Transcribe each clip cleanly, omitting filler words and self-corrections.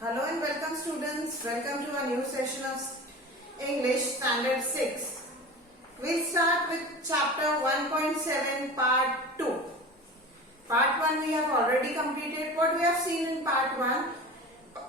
Hello and welcome students. Welcome to a new session of English Standard 6. We'll start with chapter 1.7 part 2. Part 1 we have already completed. What we have seen in part 1?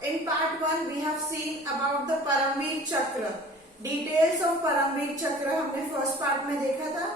In part 1 we have seen about the Paramveer Chakra. Details of Paramveer Chakra हमने first part में देखा था.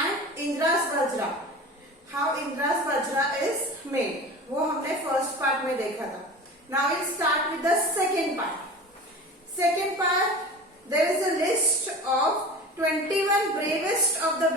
And Indra's Vajra. How Indra's Vajra is made. वो हमने first part में देखा था. Now we'll start with the second part. Second part, there is a list of 21 bravest of the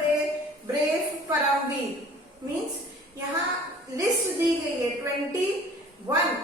brave Paramveer. Means यहाँ list दी गई है 21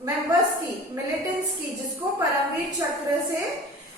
members की, militants की, जिसको परमवीर चक्र से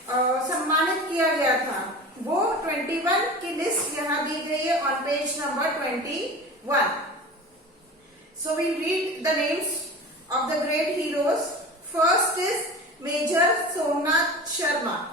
सम्मानित किया गया था. वो 21 की लिस्ट यहाँ दी गई है on page number 21. So we read the names of the great heroes. First is Major Somnath Sharma,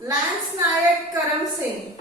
Lance Nayak Karam Singh,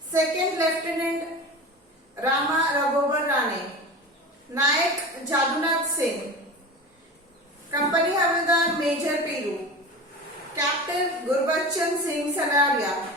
Second Lieutenant Rama Raghubar Rane, Nayak Jadunath Singh, Company Havildar Major Piru, Captain Gurbachan Singh Salaria,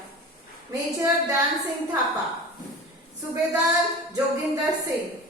Major Dan Singh Thapa, Subedar Joginder Singh,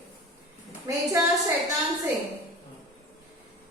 Major Shaitan Singh,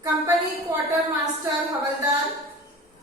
Company Quartermaster Havaldar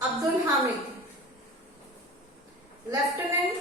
Abdul Hamid, Lieutenant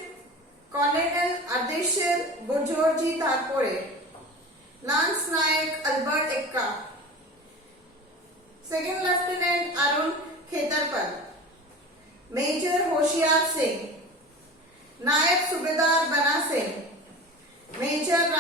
Colonel Ardeshir Burjorji Tarpore, Lance Nayak Albert Ekka, Second Lieutenant Arun Khetarpal, Major Hoshiar Singh, Nayak Subedar Bana Singh, Major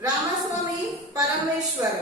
Ramaswamy Parameshwar,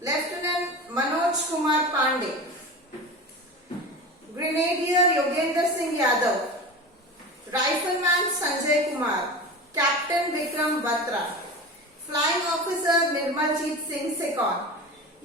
Lieutenant Manoj Kumar Pandey, Grenadier Yogendra Singh Yadav, Rifleman Sanjay Kumar, Captain Vikram Batra, Flying Officer Nirmaljeet Singh Sekon.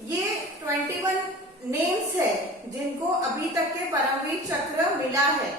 ये 21 names है जिनको अभी तक के परमवीर चक्र मिला है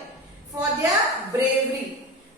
for their bravery.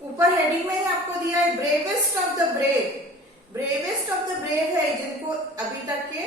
ऊपर हेडिंग में ही आपको दिया है bravest of the brave. Bravest of the brave है जिनको अभी तक के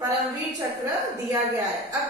परमवीर चक्र दिया गया है. अब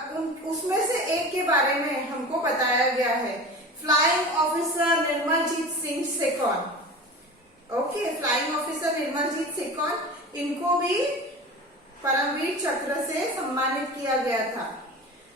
उसमें से एक के बारे में हमको बताया गया है, flying officer Nirmaljit Singh Sekhon. Okay, flying officer Nirmaljit Sekhon, इनको भी परमवीर चक्र से सम्मानित किया गया था.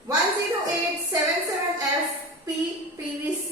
10877F PVC,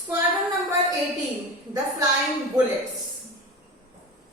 squadron number 18 the flying bullets.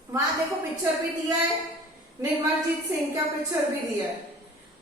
वहां देखो पिक्चर भी दिया है, निर्मलजीत सिंह का पिक्चर भी दिया है.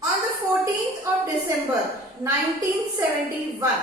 On the 14th of December 1971,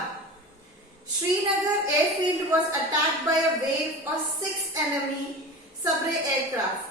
Srinagar airfield was attacked by a wave of 6 enemy Sabra aircraft.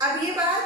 अब ये बात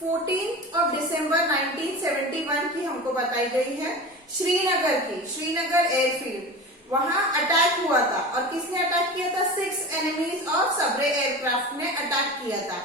14th of December 1971 की हमको बताई गई है. श्रीनगर की, श्रीनगर एयरफील्ड, वहां अटैक हुआ था. और किसने अटैक किया था? 6 एनिमीज ऑफ सबरे एयरक्राफ्ट ने अटैक किया था.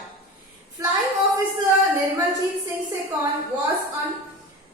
Flying officer Nirmaljit Singh Sekhon was on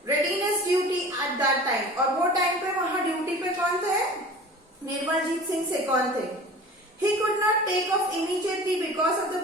readiness duty at that time. और वो टाइम पे वहां ड्यूटी पे कौन थे? निर्मलजीत सिंह सेकॉन थे. He could not take off immediately because of the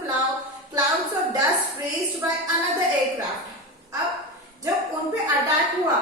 clouds of dust raised by another aircraft. अब जब उन पे अटैक हुआ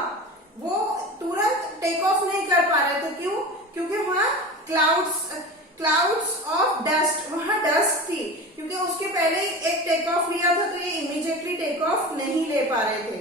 वो तुरंत टेक ऑफ नहीं कर पा रहे थे. क्यों? क्योंकि वहां क्लाउड्स ऑफ डस्ट, वहां डस्ट थी. क्योंकि उसके पहले एक टेक ऑफ लिया था तो ये इमीडिएटली टेक ऑफ नहीं ले पा रहे थे.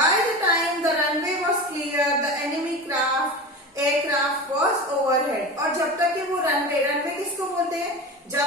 By the time the runway was clear the enemy aircraft was overhead. और जब तक कि वो रनवे किसको बोलते हैं? जब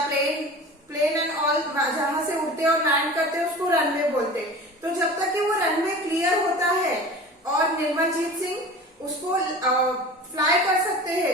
प्लेन एंड ऑल जहां से उड़ते और लैंड करते हैं उसको रनवे बोलते हैं. तो जब तक कि वो रनवे क्लियर होता है और निर्मलजीत सिंह उसको फ्लाई कर सकते हैं,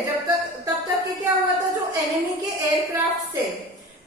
तब तक कि क्या हुआ था? जो एनिमी के एयरक्राफ्ट थे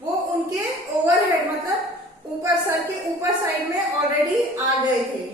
वो उनके ओवरहेड मतलब ऊपर, सर के ऊपर साइड में ऑलरेडी आ गए थे.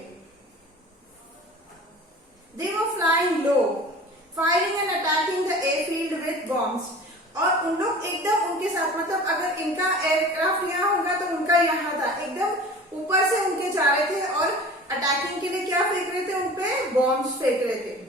They were flying low, firing and attacking the airfield with bombs. और उन लोग एकदम उनके साथ, मतलब अगर इनका एयरक्राफ्ट यहाँ होगा तो उनका यहाँ था, एकदम ऊपर से उनके जा रहे थे और अटैकिंग के लिए क्या फेंक रहे थे? उनपे बॉम्ब्स फेंक रहे थे.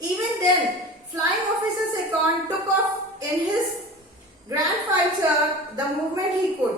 Even then flying officer Sekhon took off in his grand fighter the movement he could.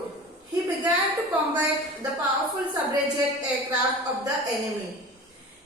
he began to combat the powerful subrayjet aircraft of the enemy.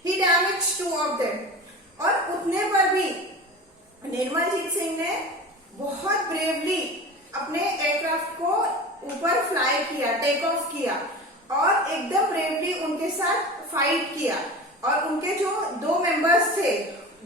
He damaged 2 of them. और उतने पर भी निर्मलजीत सिंह ने बहुत ब्रेवली अपने एयरक्राफ्ट को ऊपर fly किया, टेक ऑफ किया और एकदम ब्रेवली उनके साथ फाइट किया और उनके जो 2 मेंबर्स थे,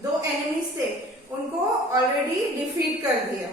2 एनिमीज थे, उनको ऑलरेडी डिफीट कर दिया.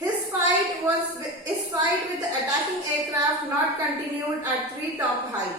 His fight with the attacking aircraft not continued at 3 top height.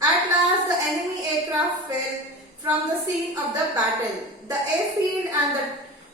At last, the enemy aircraft fell from the scene of the battle. The airfield and the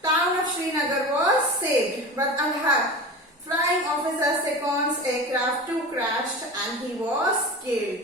town of Srinagar was saved, but alas, flying officer Secon's aircraft too crashed and he was killed.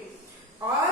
और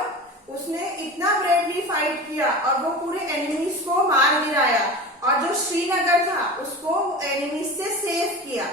उसने इतना bravely fight किया और वो पूरे enemies को मार गिराया और जो श्रीनगर था उसको एनिमीज से सेव किया.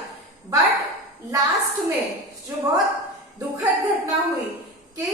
बट लास्ट में जो बहुत दुखद घटना हुई कि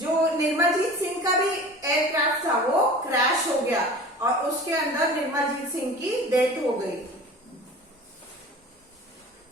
जो निर्मलजीत सिंह का भी एयरक्राफ्ट था वो क्रैश हो गया और उसके अंदर निर्मलजीत सिंह की डेथ हो गई.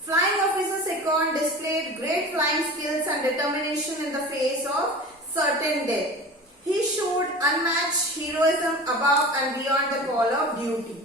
Flying officer Secon displayed great flying skills and determination in the face of certain death. He showed unmatched heroism above and beyond the call of duty.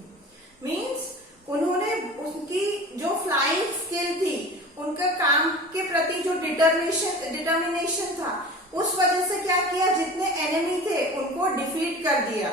Means उन्होंने उनकी जो फ्लाइंग स्किल थी, उनका काम के प्रति जो डिटर्मिनेशन था, उस वजह से क्या किया, जितने एनिमी थे उनको डिफीट कर दिया.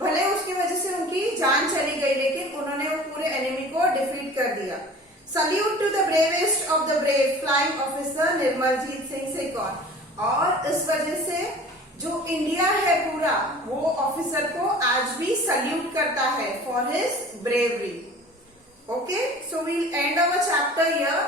भले उसकी वजह से उनकी जान चली गई लेकिन उन्होंने वो पूरे एनिमी को डिफीट कर दिया. Salute to the bravest of the brave flying officer Nirmaljit Singh Sekhon. और इस वजह से जो इंडिया है पूरा, वो ऑफिसर को आज भी सल्यूट करता है for his bravery. Okay, so we'll end our chapter here.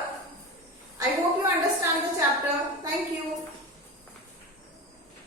I hope you understand the chapter. Thank you.